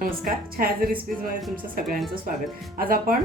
नमस्कार, छायाज रेसिपीजमध्ये तुमचं सगळ्यांचं स्वागत. आज आपण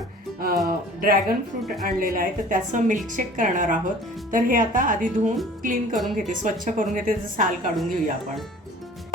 ड्रॅगन फ्रूट आणलेलं आहे, तर त्याचं मिल्कशेक करणार आहोत. तर हे आता आधी धुवून क्लीन करून घेते, स्वच्छ करून घेते, त्याचं साल काढून घेऊया आपण.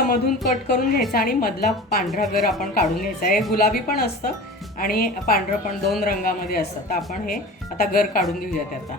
मधून कट करून घ्यायचं आणि मधला पांढरा गर आपण काढून घ्यायचा. हे गुलाबी पण असतं आणि पांढरं पण, दोन रंगामध्ये असतं. तर आपण हे आता गर काढून घेऊयात. आता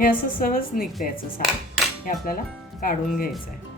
हे असं सहज निघतं याचं साल, हे आपल्याला काढून घ्यायचं आहे.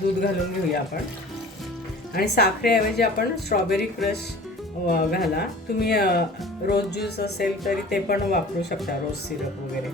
दूध घालून घेऊया आपण आणि साखरेऐवजी आपण स्ट्रॉबेरी क्रश घाला. तुम्ही रोज ज्यूस असेल तरी ते पण वापरू शकता, रोज सिरप वगैरे.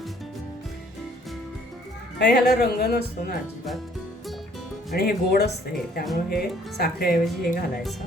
आणि ह्याला रंग नसतो ना अजिबात, आणि हे गोड असतं हे, त्यामुळे हे साखरेऐवजी हे घालायचं.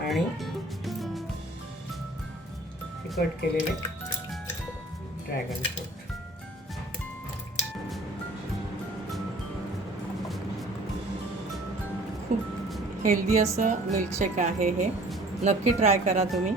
आणि हे कट केलेले ड्रॅगन फ्रूट. खूप हेल्दी असं मिल्कशेक आहे हे, नक्की ट्राय करा तुम्ही.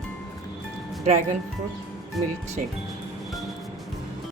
Dragon fruit milkshake.